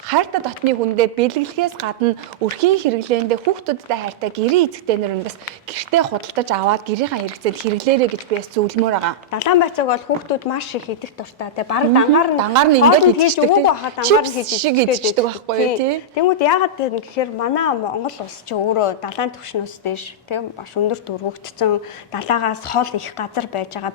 хайртай дотны хүндээ бэлгэлэхээс гадна өрхийн хэрэглээндээ хүүхдүүдтэй хайртай гэрийн эзэгтэй нэр нь бас гэртээ худалдаж аваад гэрийнхаа хэрэгцээнд хэрэглээрэй гэж би бас зөвлөмөр байгаа. Далайн байцааг бол хүүхдүүд маш их идэх дуртай. Тэгээ баг дангаар нь ингээд хийж өгөөгүй байхад дангаар нь хийж шиг идчихдэг байхгүй юу тий. Тэнгүүд яагаад гэхээр манай Монгол улс чи өөрөө далайн түвшнөөс дэш тийм маш өндөр дөрвөгдсөн далаагаас хол их газар байж байгаа.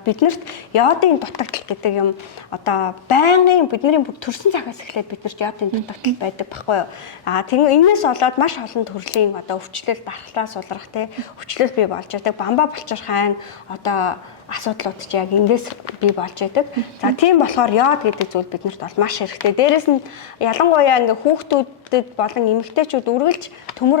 Биднэрт йодын дутагдал гэдэг юм одоо байнгын бидний төрсэн цагаас эхлээд биднэрт йодын дутагдал байдаг байхгүй юу. Тэгээ энэс болоод маш олон төрлийн одоо өвчлөл дархлаа сулрах тий өвчлөл бий болж байгаа. Бамба булчир хайн одоо асуудлууд ч яг эндээс бий болж байдаг. За тийм болохоор йод гэдэг зүйл биднэрт бол маш хэрэгтэй. Дээрээс нь ялангуяа ингээ хүүхдүүдэд болон эмэгтэйчүүд үргэлж төмөр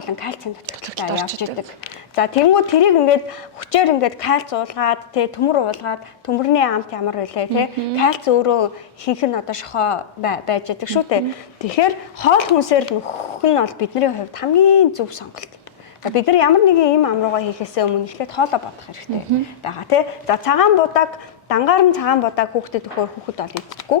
болон кальцийн дутагдaltaй явж байдаг. За тэнгууд тэрийг ингээд хүчээр ингээд кальц уулгаад тий төмөр уулгаад төмөрний амт ямар байлаа тий кальц өөрөө хийх нь одоо шохоо байж байдаг шүү дээ. Тэгэхээр хоол хүнсээр нөхөх нь бол бидний хувьд хамгийн зөв сонголт. За бид нар ямар нэгэн юм амруугаа хийхээсээ өмнө эхлээд хоолоо бодох хэрэгтэй байгаа тий. За цагаан будааг дангаар нь цагаан будааг хүүхдэд өгөхөөр хүүхэд бол идчихгүй.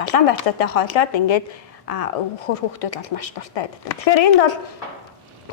Далайн байцаатай хоолоод ингээд өгөхөөр хүүхдүүд бол маш дуртай байдаг. Тэгэхээр энд бол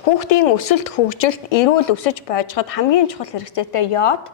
хүүхдийн өсөлт хөгжилт эрүүл өсөж бойжоход хамгийн чухал хэрэгцээтэй йод,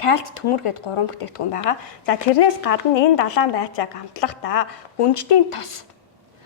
кальц, төмөр гэд 3 бүтээгдэхүүн байгаа. За тэрнээс гадна энэ далайн байцааг амтлахдаа гүнждийн тос,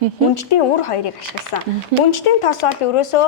гүнждийн үр хоёрыг ашигласан. Гүнждийн тос бол ерөөсөө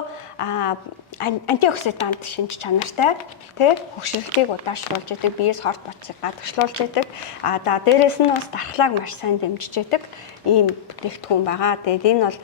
антиоксидант шинж чанартай тий хөгшрөлтийг удаашруулж идэг, биеэс хорт бодсыг гадагшлуулж идэг. За дээрэс нь бас дархлааг маш сайн дэмжиж идэг ийм бүтээгдэхүүн байгаа. Тэгээд энэ бол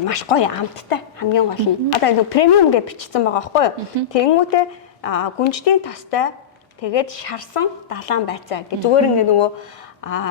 маш гоё амттай хамгийн гол нь. Одоо энэ премиум гэж бичсэн байгаа байхгүй юу? Тэнгүүтээ гүнждийн тостой тэгээд шарсан далайн байцаа гэж зүгээр ингэ нөгөө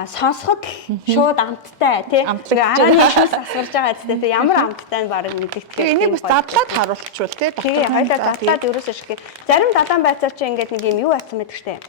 сонсоход шууд амттай тий агааны шүүс асгарж байгаа зү тий ямар амттай нь баг мэдэгдэх. Энийг бас задлаад харуулчихвал тий хоёлаа задлаад ерөөсөө шиг зарим далайн байцаа чи ингээд нэг юм юу авсан байдаг штэ.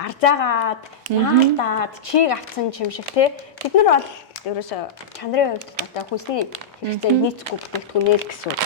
Арзаагаад, маалтаад, чийг авсан юм шиг тий. Бид нар бол ерөөсөө чанарын хувьд одоо хүнсний хэрэгцээг нийцэхгүй бүтээгдэхүүнээ л гэсэн үг.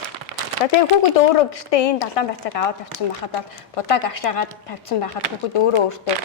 За тэгээ хүүхэд өөрөө гэртээ энэ далайн байцааг аваад тавьсан байхад бол будааг агшаагаад тавьсан байхад хүүхэд өөрөө өөртөө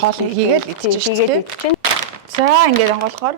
хоол хийгээд идчихэж. За ингээд онгоолохоор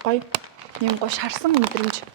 гоё юм гоё шарсан мэдрэмж.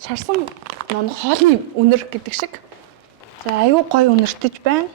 Шарсан нон хоолны үнэр гэдэг шиг. За аюу гоё үнэртэж байна.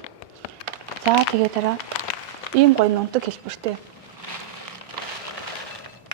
За тэгээ дараа ийм гоё нунтаг хэлбэртэй.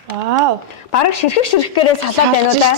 Вау, бараг ширхгээрээ салаад байна уу да.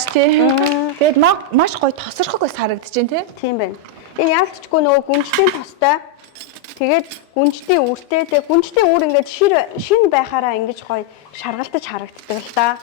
Тэгээд маш гоё тосрохог бас харагдаж байна тий. Тийм байна. Энэ яалтчгүй нөгөө гүнжлийн тостой. Тэгээд гүнжлийн үртэй. Тэгээд гүнжлийн үр ингээд шин байхаараа ингэж гоё шаргалтаж харагддаг л да.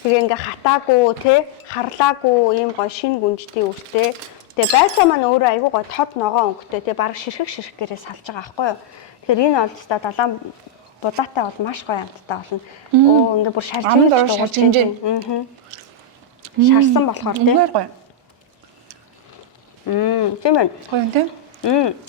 Тэгээ ингээ хатаагүй тий, харлаагүй ийм гоё шин гүнжлийн үртэй. Тэгээ байцаа маань өөрөө айгүй гоё тод ногоон өнгөтэй. Тэгээ бараг ширхгээрээ салж байгаа байхгүй юу. Тэгэхээр энэ бол теста далайн будаатай бол маш гоё амттай болно. Оо ингээ бүр шарж байна. Шарсан болохоор тийм гоё. Тийм байна. Гоё юм тийм.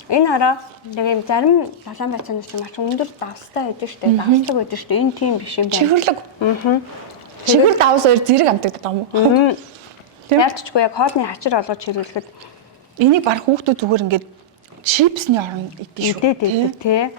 Энэ хараа нэг юм зарим далайн байцаанаас маш өндөр давстай байдаг шүү дээ. Давслаг байдаг шүү дээ. Энэ тийм биш юм байна. Чихэрлэг. Чихэр давс хоёр зэрэг амтагддаг юм уу? Яарчгүй яг хоолны хачир олгож чирүүлэхэд энийг баг хүүхдүүд зүгээр ингээд чипсний оронд идэв шүү. Идээд тий.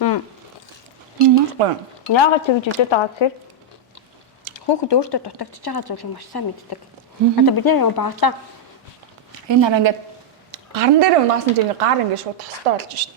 Маш гоё. Яагаад тэгж идээд байгаа гэхээр хүүхэд өөртөө дутагдж байгаа зүйлийг маш сайн мэддэг. Одоо бид нэг багтаа энэ хараа ингээд гарн дээр унаасан чинь гар ингээд шууд тостой болж шин.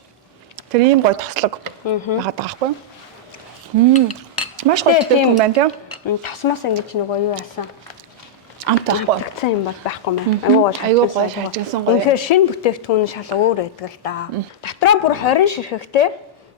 Тэр ийм гоё тослог байгаад байгаа байхгүй юу? Маш гоё тийм байна тийм. Тосмоос ингэж нөгөө юу яасан? Амт байхгүй. Цаа юм бол байхгүй мэн. Айгуу гоё шалжигсан гоё. Тэгэхээр шинэ бүтээгдэхүүн шал өөр байдаг л да. Дотроо бүр 20 ширхэгтэй.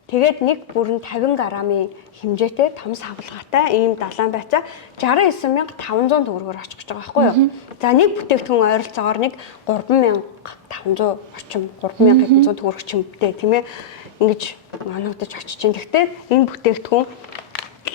Тэгээд нэг бүрэн 50 граммын хэмжээтэй том савлгаатай ийм далайн байцаа 69500 төгрөгөөр очих гэж байгаа байхгүй юу. За нэг бүтээгдэхүүн ойролцоогоор нэг 3500 орчим 3500 төгрөг чимтэй тийм ээ. Ингэж оногдож очиж чинь. Гэхдээ энэ бүтээгдэхүүн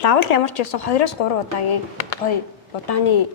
лавл ямар ч байсан 2-3 удаагийн гоё удааны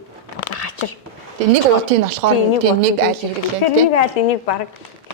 хачир. Тэгээ нэг уутын болохоор нэг айл хэрэглээ. Тэгэхээр нэг айл энийг баг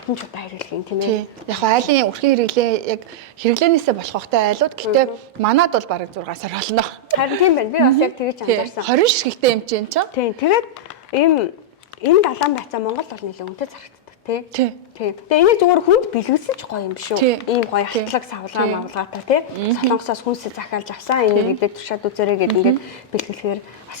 хэдэн ч удаа хэрэглэх юм тийм ээ. Яг айлын үрхэн хэрэглээ яг хэрэглээнээсээ болох хогтой айлууд. Гэхдээ манад бол бараг 6 сар болно. Харин тийм байна. Би бас яг тэгэж анзаарсан. 20 ширхэгтэй юм чинь ч. Тийм. Тэгээд энэ далайн байцаа Монгол бол нэлээд үнэтэй зарагддаг тий. Тийм. Тэгээ энийг зүгээр хүнд бэлгэлсэн ч гоё юм биш үү? Ийм гоё хатлаг савлгаа мавлгаатай тий. Солонгосоос хүнсээ захиалж авсан энийг идээд туршаад үзээрэй гэд ингээд бэлгэлэхээр бас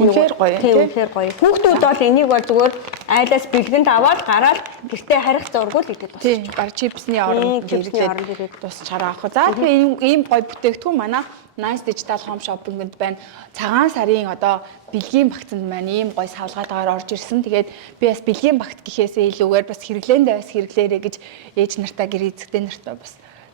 үнэхээр гоё тий. Үнэхээр гоё. Хүүхдүүд бол энийг бол зүгээр айлаас бэлгэнд аваад гараад гэртээ харих зургуул идээд тусчих. Баг чипсний оронд ирээд тусчаараа авах. За тэгээ ийм гоё бүтээгдэхүүн манай Nice Digital Home Shopping-д байна. Цагаан сарын одоо бэлгийн багцанд маань ийм гоё савлгаатаагаар орж ирсэн. Тэгээд би бас бэлгийн багт гэхээсээ илүүгээр бас хэрэглээндээ бас хэрэглээрэй гэж ээж нартаа гэр эзэгтэй нартаа бас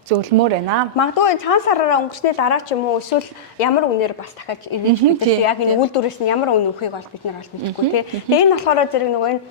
зөвлөмөр байна. Магадгүй цагаан сараараа өнгөрсний дараа ч юм уу эсвэл ямар үнээр бас дахиад ирэх гэдэг яг энэ үйлдвэрээс нь ямар үн өгөхийг бол бид нар бол мэдэхгүй тий. Тэгээ энэ болохоор зэрэг нөгөө энэ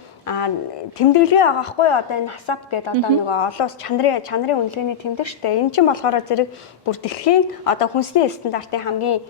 тэмдэглэгээ байгаа байхгүй одоо энэ хасап гэдэг одоо нөгөө олоос чанарын үнэлгээний тэмдэг штэ. Энэ чинь болохоор зэрэг бүр дэлхийн одоо хүнсний стандартын хамгийн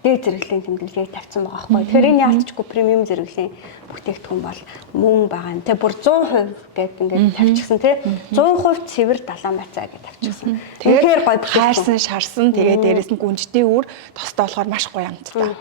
дээд зэрэглэлийн тэмдэглэгийг тавьсан байгаа байхгүй. Тэгэхээр энэ яалтчгүй премиум зэрэглэлийн бүтээгдэхүүн бол мөн байгаа юм. Тэ бүр 100% гэдэг ингээд тавьчихсан тий. 100% цэвэр далайн байцаа гэж тавьчихсан. Тэгэхээр гоё хайрсан, шарсан тэгээ дээрэс нь гүнжтэй үр тостой болохоор маш гоё амттай.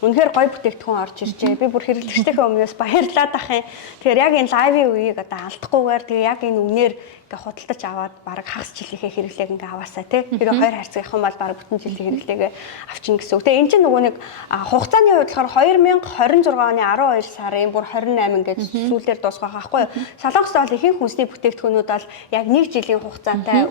Үнэхээр гоё бүтээгдэхүүн орж иржээ. Би бүр хэрэглэгчдийнхээ өмнөөс баярлаад ах юм. Тэгэхээр яг энэ лайвын үеийг одоо алдахгүйгээр тэгээ яг энэ үнээр худалдаж аваад баг хагас жилийнхээ хэрэглээг ингээ аваасаа тий. Тэгээ 2 харьцаг явах юм бол баг бүтэн жилийн хэрэглээгээ авчин гэсэн үг. Тэгээ энэ чинь нөгөө нэг хугацааны хувьд болохоор 2026 оны 12 сарын бүр 28 ингээд сүүлээр дуусах байхгүй юу. Солонгост бол ихэнх хүнсний бүтээгдэхүүнүүд бол яг 1 жилийн хугацаатай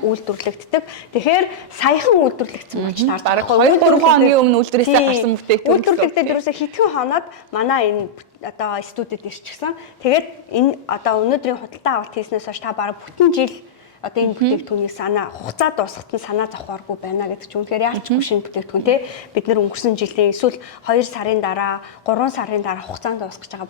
үйлдвэрлэгддэг. Тэгэхээр саяхан үйлдвэрлэгдсэн болж таарч баг 2-3 хоногийн өмнө үйлдвэрээсээ гарсан бүтээгдэхүүн. Үйлдвэрлэгдээд ерөөсө хэдхэн хоноод манай энэ одоо студид ирчихсэн. Тэгээд энэ одоо өнөөдрийн худалдаа авалт хийснээс хойш та бараг бүтэн жил одоо энэ бүтээгдэхүүнийг санаа хугацаа дуусахад нь санаа зовхооргүй байна гэдэг чинь үнэхээр яалчгүй шинэ бүтээгдэхүүн тий. Бид нэр өнгөрсөн жилийн эсвэл 2 сарын дараа 3 сарын дараа хугацаанд дуусгаж байгаа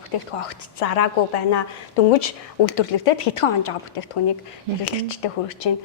бүтээгдэхүүн огт зараагүй байна. Дөнгөж үйлдвэрлэгдээд хэдхэн хонж байгаа бүтээгдэхүүнийг хэрэглэгчтэй хүргэж байна.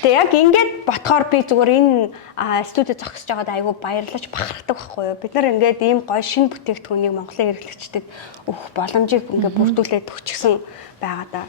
Тэгээ яг ингээд ботхоор би зүгээр энэ студид зогсож байгаад айгүй баярлаж бахархдаг байхгүй юу. Бид нар ингээд ийм гоё шинэ бүтээгдэхүүнийг Монголын хэрэглэгчдэд өгөх боломжийг ингээд бүрдүүлээд өгчихсөн байгаа даа.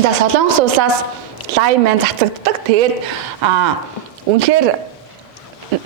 За Солонгос улсаас лайв маань цацагддаг. Тэгээд үнэхээр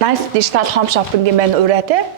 Nice Digital Home Shopping-ийн маань ураа те.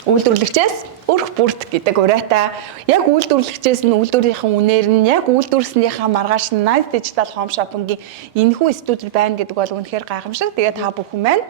Үйлдвэрлэгчээс өрх бүрт гэдэг ураатай. Яг үйлдвэрлэгчээс нь үйлдвэрийн үнээр нь яг үйлдвэрснийхаа маргааш нь Nice Digital Home Shopping-ийн энэхүү студид байна гэдэг бол үнэхээр гайхамшиг. Тэгээд та бүхэн маань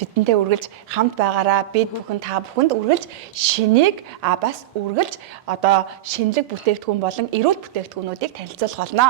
бидэнтэй үргэлж хамт байгаараа бид бүхэн та бүхэнд үргэлж шинийг бас үргэлж одоо шинэлэг бүтээгдэхүүн болон эрүүл бүтээгдэхүүнүүдийг танилцуулах болно.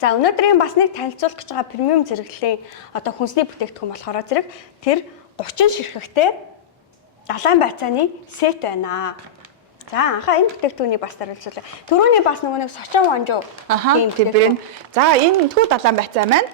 За өнөөдрийн бас нэг танилцуулах гэж байгаа премиум зэрэглэлийн одоо хүнсний бүтээгдэхүүн болохоор зэрэг тэр 30 ширхэгтэй далайн байцааны сет байна. За анхаа энэ бүтээгдэхүүнийг бас даруулжуулаа. Төрөний бас нөгөө нэг сочон ванжуу тийм тийм. За энэ энэхүү далайн байцаа маань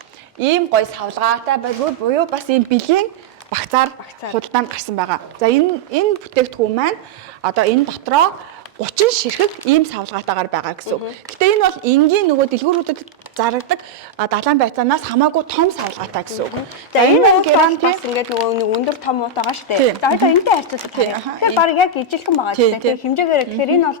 ийм гоё савлгаатай буюу бас ийм бэлгийн багцаар худалдаанд гарсан байгаа. За энэ бүтээгдэхүүн маань одоо энэ дотроо 30 ширхэг ийм савлгаатаагаар байгаа гэсэн үг. Гэтэ энэ бол энгийн нөгөө дэлгүүрүүдэд зарагддаг далайн байцаанаас хамаагүй том савлгаатай гэсэн үг. За энэ геранти бас ингээд нөгөө нэг өндөр том уутайгаа шүү дээ. За одоо энэтэй харьцуулах юм. Тэгэхээр баг яг ижилхэн байгаа шүү дээ. Тэгэхээр хэмжээгээр тэгэхээр энэ бол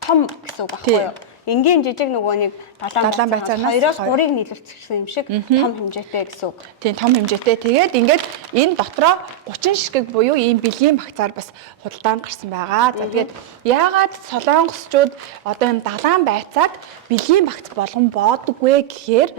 том гэсэн үг байхгүй юу? Энгийн жижиг нөгөө нэг далайн байцаанаас 2-3-ыг нийлүүлчихсэн юм шиг том хэмжээтэй гэсэн үг. Тийм том хэмжээтэй. Тэгээд ингээд энэ дотроо 30 ширхэг буюу ийм бэлгийн багцаар бас худалдаанд гарсан байгаа. За тэгээд яагаад солонгосчууд одоо энэ далайн байцааг бэлгийн багц болгон боодоггүй гэхээр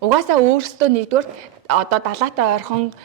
угаасаа өөрсдөө нэгдүгээр одоо далаатай ойрхон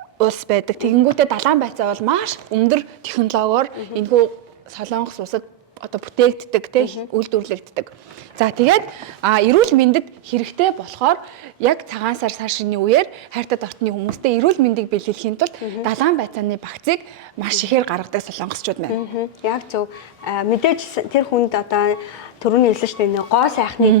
улс байдаг. Тэгэнгүүтээ далайн байцаа бол маш өндөр технологиор энэхүү солонгос улсад одоо бүтээгддэг те үйлдвэрлэгддэг. За тэгээд эрүүл мэндэд хэрэгтэй болохоор яг цагаан сар шинийн үеэр хайртай дортны хүмүүстэй эрүүл мэндийг бэлгэлэхийн тулд далайн байцааны багцыг маш ихээр гаргадаг солонгосчууд байна. Яг зөв. Мэдээж тэр хүнд одоо төрөний хэлсэн шүү дээ гоо сайхныг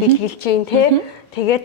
бэлгэлж гин те Тэгээд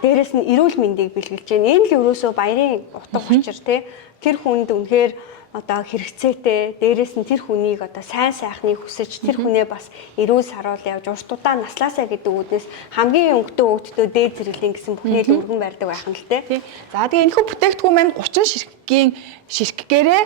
дээрэс нь эрүүл мэндийг бэлгэлж байна. Энэ л ерөөсөө баярын утга учир тий. Тэр хүнд үнэхээр одоо хэрэгцээтэй, дээрэс нь тэр хүнийг одоо сайн сайхныг хүсэж тэр хүнээ бас эрүүл саруул явж уртудаа наслаасаа гэдэг үднэс хамгийн өнгөтэй өвдөлтөө дээд зэрэглэн гэсэн бүхний л өргөн барьдаг байх нь л тий. За тэгээ энэхүү бүтээгдэхүүн маань 30 ширхгийн ширхгээрээ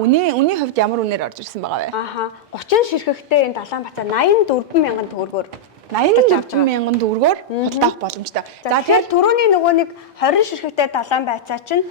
үнийн хувьд ямар үнээр орж ирсэн байгаа вэ? 30 ширхэгтэй энэ Далаанбацаа 84,000 төгрөгөөр 84,000 төгрөгөөр худалдаах боломжтой. За тэгэхээр түрүүний нөгөө нэг 20 ширхэгтэй Далаанбацаа чинь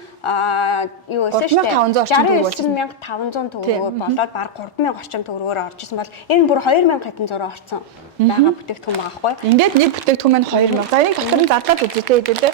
юу вэ? 39,500 төгрөгөөр болоод баг 3,000 орчим төгрөгөөр орж исэн бол энэ бүр 2,000 хэдэн зураг орсон байгаа бүтээгдэхүүн байгаа байхгүй. Ингээд нэг бүтээгдэхүүн маань 2,000. За энийг дотор нь задлаад үзьтэй хэдүүлээ.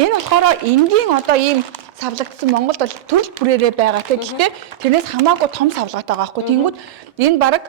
Энэ болохоор энгийн одоо ийм савлагдсан Монголд бол төрөл бүрээрээ байгаа. Гэхдээ тэрнээс хамаагүй том савлгаатай байгаа байхгүй. Тэнгүүд энэ баг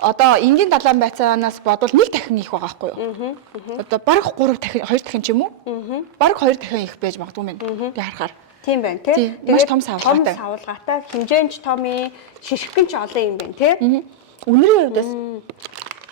одоо энгийн Далаанбацаанаас бодвол нэг дахин их байгаа байхгүй юу? Одоо бараг 3 дахин 2 дахин ч юм уу? Бараг 2 дахин их байж магадгүй мэн. Тэг харахаар. Тийм байна тий. Маш том савлгаатай. Том савлгаатай, хэмжээнд том юм, ширхгэн ч олон юм байна тий. Үнэрийн хувьд бас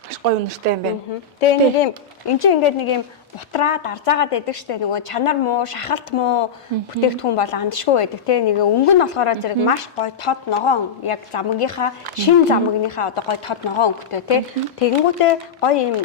маш гоё үнэртэй юм байна. Тэгээ нэг юм энэ чинь ингээд нэг юм бутраа дарзаагаад байдаг штэ нөгөө чанар муу, шахалт муу бүтээгдэхүүн бол андшгүй байдаг тий. Нэг өнгө нь болохоор зэрэг маш гоё тод ногоон яг замгийнхаа шин замгийнхаа одоо гоё тод ногоон өнгөтэй тий. Тэгэнгүүтээ гоё юм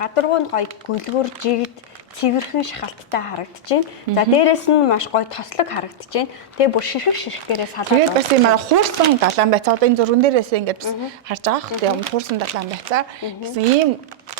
гадаргуу нь гоё гүлгөр жигд цэвэрхэн шахалттай харагдаж байна. За дээрэс нь маш гоё тослог харагдаж байна. Тэгээ бүр ширхгээрээ салаад. Тэгээд бас юм хуурсан Далаанбацаа одоо энэ зурган дээрээс ингээд бас харж байгаа хэ. Тэгээ хуурсан Далаанбацаа гэсэн ийм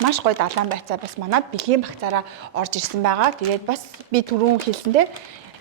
маш гоё Далаанбацаа бас манад бэлгийн багцаараа орж ирсэн байгаа. Тэгээд бас би түрүүн хэлсэндээ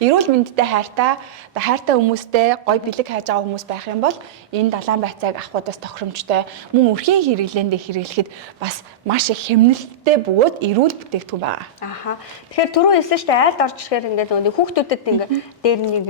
эрүүл мэндэд хайртай хүмүүстэй гоё бэлэг хайж байгаа хүмүүс байх юм бол энэ Далаанбацааг авах бас тохиромжтой. Мөн өрхийн хэрэглээндээ хэрэглэхэд бас маш их хэмнэлттэй бөгөөд эрүүл бүтээгдэхүүн байгаа. Тэгэхээр түрүү хэлсэн шүү дээ айлд орж ирэхээр ингээд нөгөө хүүхдүүдэд ингээд дээр нэг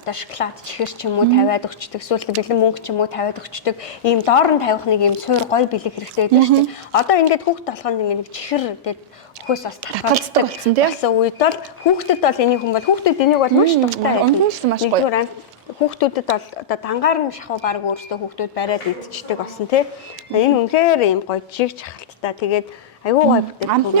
одоо шоколад чихэр ч юм уу тавиад өгчдөг, эсвэл бэлэн мөнгө ч юм уу тавиад өгчдөг. Ийм доор нь тавих нэг ийм суур гоё бэлэг хэрэгтэй байдаг шүү дээ. Одоо ингээд хүүхд толгонд ингээд нэг чихэр тэгээд хөөс бас татгалцдаг болсон тийм. Болсон үед бол хүүхдэд бол энийг хүмүүс хүүхдэд энийг бол маш дуртай. Унтсан маш гоё. Хүүхдүүдэд бол одоо дангаар нь шахуу баг өөрсдөө хүүхдүүд бариад идчихдэг болсон тий. Энэ үнэхээр ийм гоё жиг чахалттай. Тэгээд айгүй гоё бүтээгдэхүүн. Амтны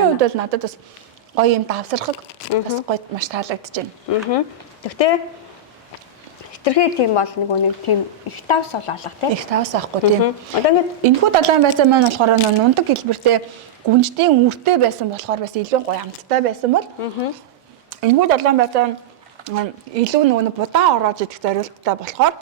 хувьд бол надад бас гоё юм давсархаг бас гоё маш таалагдж байна. Тэгтээ хитрхээ тийм бол нэг тийм их тавс бол алга тий. Их тавс байхгүй тийм. Одоо ингээд энэхүү Далаанбацаа маань болохоор нундаг хэлбэртэй гүнждийн үртэй байсан болохоор бас илүү гоё амттай байсан бол энэхүү Далаанбацаа илүү нөгөө будаа ороож идэх зорилготой болохоор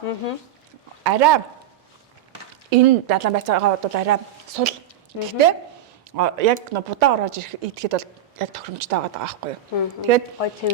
арай энэ Далаанбацаагаа бол арай сул. Гэхдээ яг будаа ороож идэхэд бол яг тохиромжтой байгаа байхгүй юу. Тэгээд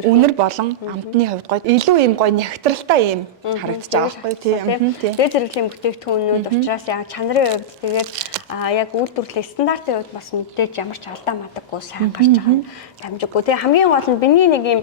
үнэр болон амтны хувьд гоё илүү юм гоё нягтралтай юм харагдаж байгаа байхгүй юу. Тийм. Дээд зэрэглэлийн бүтээгдэхүүнүүд учраас яг чанарын хувьд тэгээд яг үйлдвэрлэлийн стандартын хувьд бас мэдээж ямар ч алдаа мадаггүй сайн гарч байгаа нь дамжиггүй. Тэгээд хамгийн гол нь биний нэг юм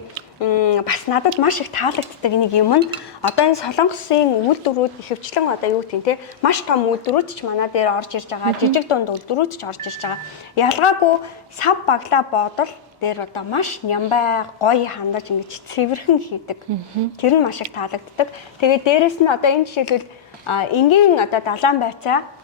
бас надад маш их таалагддаг нэг юм нь одоо энэ Солонгосын үйлдвэрүүд ихэвчлэн одоо юу гэх юм те маш том үйлдвэрүүд ч манай дээр орж ирж байгаа, жижиг дунд үйлдвэрүүд ч орж ирж байгаа. Ялгаагүй сав баглаа бодол дээр одоо маш нямбай гоё хандаж ингэж цэвэрхэн хийдэг. Тэр нь маш их таалагддаг. Тэгээд дээрэс нь одоо энэ жишээлбэл энгийн одоо Далаанбацаа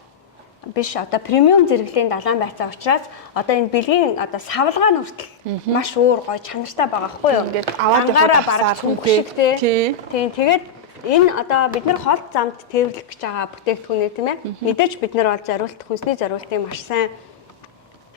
биш одоо премиум зэрэглэлийн Далаанбацаа учраас одоо энэ бэлгийн одоо савлгаа нь хүртэл маш өөр гоё чанартай байгаа хгүй юу. Ингээд аваад явахаар барах хүн шиг тийм. Тэгээд энэ одоо бид нар хол замд тээвэрлэх гэж байгаа бүтээгдэхүүнээ тийм ээ. Мэдээж бид нар бол зориулт хүнсний зориултыг маш сайн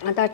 одоо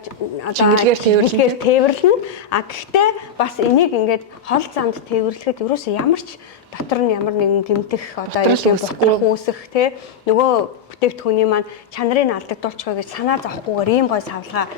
чиглэлээр тээвэрлэнэ. Гэхдээ бас энийг ингээд хол замд тээвэрлэхэд ерөөсөө ямар ч дотор нь ямар нэгэн гэмтэх одоо юм үүсэх тий нөгөө бүтээгдэхүүний маань чанарыг алдагдуулчихгүй гэж санаа зовхгүйгээр ийм гой савлгаа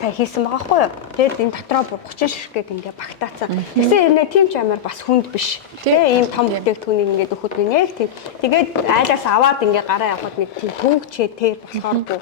та хийсэн байгаа хгүй юу. Тэгэд энэ дотроо бүр 30 ширхгээд ингээд багтаацсан. Тэгсэн хэрнээ тийм ч амар бас хүнд биш. Тий ийм том бүтээгдэхүүнийг ингээд өгөхөд би нэг тийм тэгээд айлаас аваад ингээд гараа явахад нэг тийм төвөгчээ тэр болохооргүй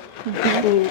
ийм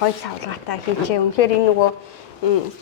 гой савлгаатай хийжээ. Үнэхээр энэ нөгөө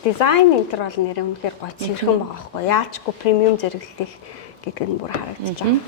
дизайн энтер бол нэрээ үнэхээр гой цэвэрхэн байгаа хгүй. Яачгүй премиум зэрэглэлтийг гэдэг нь бүр харагдаж байгаа.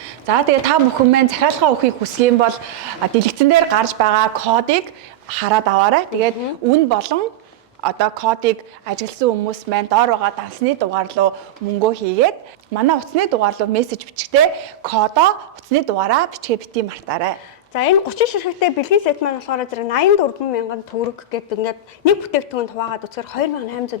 За тэгээ та бүхэн маань захиалгаа өгөхийг хүсэх юм бол дэлгэцэн дээр гарч байгаа кодыг хараад аваарай. Тэгээд үн болон одоо кодыг ажигласан хүмүүс маань доор байгаа дансны дугаар руу мөнгөө хийгээд манай утасны дугаар руу мессеж бичгтээ кодоо утасны дугаараа бичгээ бити мартаарай. За энэ 30 ширхэгтэй бэлгийн сет маань болохоор зэрэг 84 мянган төгрөг гэдэг ингээд нэг бүтээгдэхүүнд хуваагаад үзэхээр 2800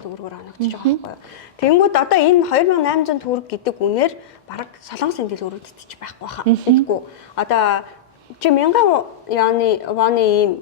төгрөгөөр оногдож байгаа байхгүй юу. Тэнгүүд одоо энэ 2800 төгрөг гэдэг үнээр бараг Солонгосын дэлгүүрүүдэд ч байхгүй хаа. Тэгэхгүй одоо чи 1000 ваны ийм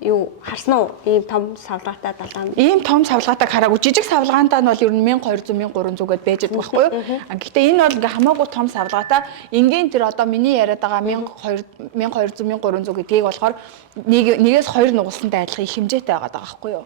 юу харсан уу? Ийм том савлгаатай далайн. Ийм том савлгаатайг хараагүй. Жижиг савлгаантай нь бол ер нь 1200 1300 гээд байж байгаа байхгүй юу? Гэхдээ энэ бол ингээ хамаагүй том савлгаатай. Энгийн тэр одоо миний яриад байгаа 1200 1300 гэдгийг болохоор нэгээс хоёр нугалсантай адилхан их хэмжээтэй байгаа даа байхгүй юу?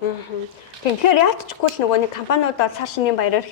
Тэгэхээр яалтчгүй л нөгөө нэг компаниуд бол цар шинийн баяраар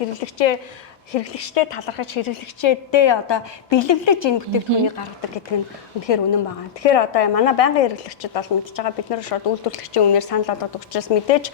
хэрэглэгчтэй талархаж хэрэглэгчдээ одоо бэлэглэж энэ бүтээгдэхүүнийг гаргадаг гэдэг нь үнэхээр үнэн байгаа. Тэгэхээр одоо манай байнгын хэрэглэгчид бол мэдж байгаа бид нар шууд үйлдвэрлэгчийн үнээр санал болгоод өгчөөс мэдээж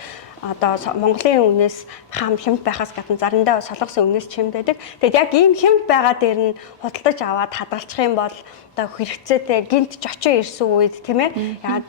одоо Монголын үнээс хямд байхаас гадна заримдаа Солонгосын үнээс чимд байдаг. Тэгэд яг ийм хямд байгаа дээр нь худалдаж аваад хадгалчих юм бол одоо хэрэгцээтэй гинт жочин ирсэн үед тийм ээ яа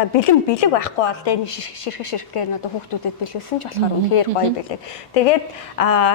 одоо бэлэг байхгүй бол энэ ширхэг нь одоо хүүхдүүдэд бэлгэлсэн ч болохоор үнэхээр гоё бэлэг. Тэгээд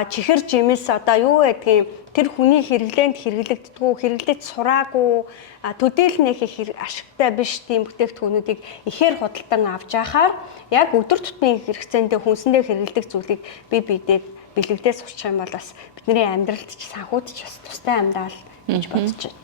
чихэр жимс одоо юу гэдгийг тэр хүний хэрэглэгддэггүй, хэрэглэж сураагүй, төдийлнэх их ашигтай биш тийм бүтээгдэхүүнүүдийг ихээр худалдан авч яхаар яг өдөр тутмын хэрэгцээндээ хүнсэндээ хэрэглэдэг зүйлийг бидэд бэлэгдээ сурчих юм бол бас бидний амьдралд ч санхуд ч бас тустай амьдрал гэж бодож байна.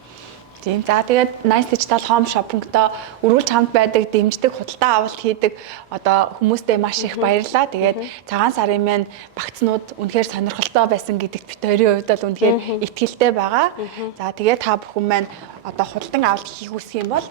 Тийм. За тэгээд Nice Digital Home Shopping-то өргөлж хамт байдаг, дэмждэг, худалдаа авалт хийдэг одоо хүмүүстээ маш их баярлалаа. Тэгээд цагаан сарын маань багцнууд үнэхээр сонирхолтой байсан гэдэгт бид хоёрын хувьд бол үнэхээр итгэлтэй байгаа. За тэгээд та бүхэн маань одоо худалдан авалт хийх үсэх юм бол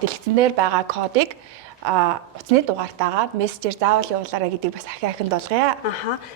дэлгэцэн дээр байгаа кодыг утасны дугаартаагаа мессежээр заавал явуулаарай гэдгийг бас ахинд болгоё.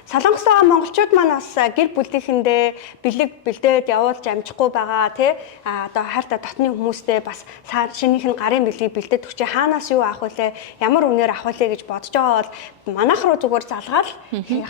Солонгост байгаа монголчууд маань бас гэр бүлийнхэндээ бэлэг бэлдээд явуулж амжихгүй байгаа тий. Одоо хайртай дотны хүмүүстэй бас шинийх нь гарын бэлгийг бэлдээд өгч хаанаас юу авах вүлээ, ямар үнээр авах вүлээ гэж бодож байгаа бол манайх руу зүгээр залгаал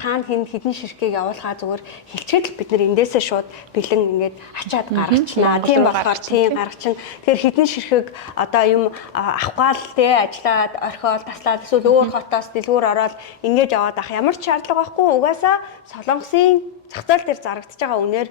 хаана хідэн ширхгийг явуулахаа зүгээр хэлчихэд л бид нэр эндээсээ шууд бэлэн ингээд ачаад гаргачихнаа. Тийм болохоор тийм гаргачихна. Тэгэхээр хідэн ширхэг одоо юм авахгаал тий ажиллаа орхиол таслаад эсвэл өөр хотоос дэлгүүр ороод ингэж яваад ах ямар ч шаардлага байхгүй. Угаасаа Солонгосын зах зээл дээр зарагдчихж байгаа үнээр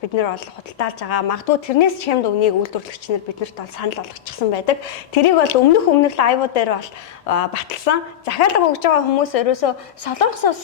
бид нэр бол худалдаалж байгаа. Магадгүй тэрнээс чимд үнийг үйлдвэрлэгч нар биднэрт бол санал болгочихсон байдаг. Тэрийг бол өмнөх лайвууд дээр бол баталсан. Захиалга өгж байгаа хүмүүс ерөөсөө Солонгосоос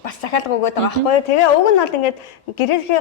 бас захиалга өгöd байгаа байхгүй юу. Тэгээ уг нь бол ингээд гэрээхээ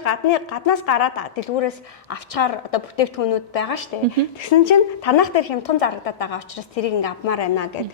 гаднаас гараад дэлгүүрээс авчаар одоо бүтээгдэхүүнүүд байгаа шүү дээ. Тэгсэн чинь танах дээр хямдхан зарагдаад байгаа учраас тэрийг ингээд авмаар байна гэд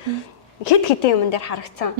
хит хитэн юм дээр харагдсан.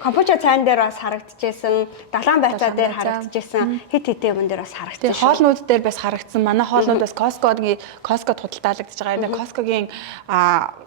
Компуча цайн дээр бас харагдчихсэн. Далайн байцаа дээр харагдчихсэн. Хит хитэн юм дээр бас харагдсан. Хоолнууд дээр бас харагдсан. Манай хоолнууд бас Costco худалдаалагдаж байгаа. Энэ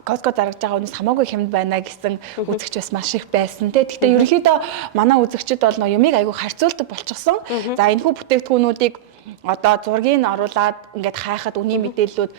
Costco зарагдж байгаа үнээс хамаагүй хямд байна гэсэн үзэгч бас маш их байсан. Гэхдээ ерөнхийдөө манай үзэгчид бол юмыг айгүй харьцуулдаг болчихсон. За энэхүү бүтээгдэхүүнүүдийг одоо зургийг оруулаад ингээд хайхад үнийн мэдээллүүд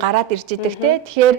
гараад ирж идэг те. Тэгэхээр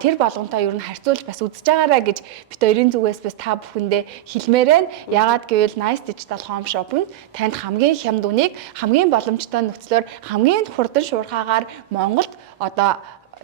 тэр болгонтой ер нь харьцуулж бас үзэж байгаарай гэж бид хоёрын зүгээс бас та бүхэндээ хэлмээр байна. Яагаад гэвэл Nice Digital Home Shopping танд хамгийн хямд үнийг хамгийн боломжтой нөхцлөөр хамгийн хурдан шуурхаагаар Монголд одоо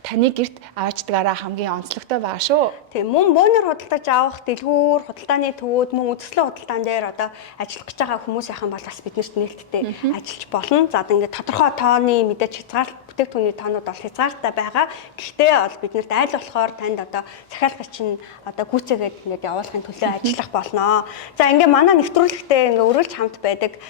таны гэрт аваачдагаараа хамгийн онцлогтой байгаа шүү. Тийм мөн бөөнөр худалдаж авах дэлгүүр, худалдааны төвүүд, мөн үзэсгэлэн худалдаан дээр одоо ажиллах гэж байгаа хүмүүс яхан бол бас биднэрт нээлттэй ажиллаж болно. За ингээд тодорхой тооны мэдээж хязгаарлалт бүтээгдэхүүний тоонууд бол хязгаартай байгаа. Гэхдээ бол биднэрт айл болохоор танд одоо захиалгач нь одоо гүйцээгээд ингээд явуулахын төлөө ажиллах болно. За ингээд манай нэвтрүүлэгтээ ингээд өрөөлж хамт байдаг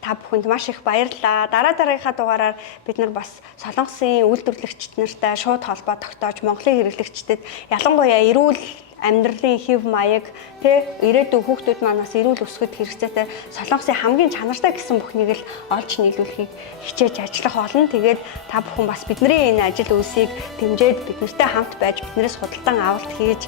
та бүхэнд маш их баярлалаа. Дараагийнхаа дугаараар бид нар бас Солонгосын үйлдвэрлэгчид нартай шууд холбоо тогтоож Монголын хэрэглэгчдэд ялангуяа эрүүл амьдралын хэв маяг ирээдүйн хүүхдүүд манаас эрүүл өсгөхөд хэрэгцээтэй Солонгосын хамгийн чанартай гэсэн бүхнийг л олж нийлүүлэхийг хичээж ажиллах болно. Тэгээд та бүхэн бас бидний энэ ажил үйлсийг дэмжиж биднэртэй хамт байж биднээс худалдан авалт хийж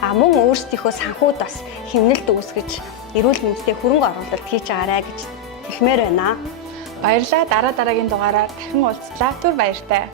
мөн өөрсдийнхөө санхуд бас хэмнэлт үүсгэж эрүүл мэндэд хөрөнгө оруулалт хийж байгаарай гэж хэлмээр байна. Баярлалаа. Дараагийн дугаараар дахин уулзлаа. Түр баяртай.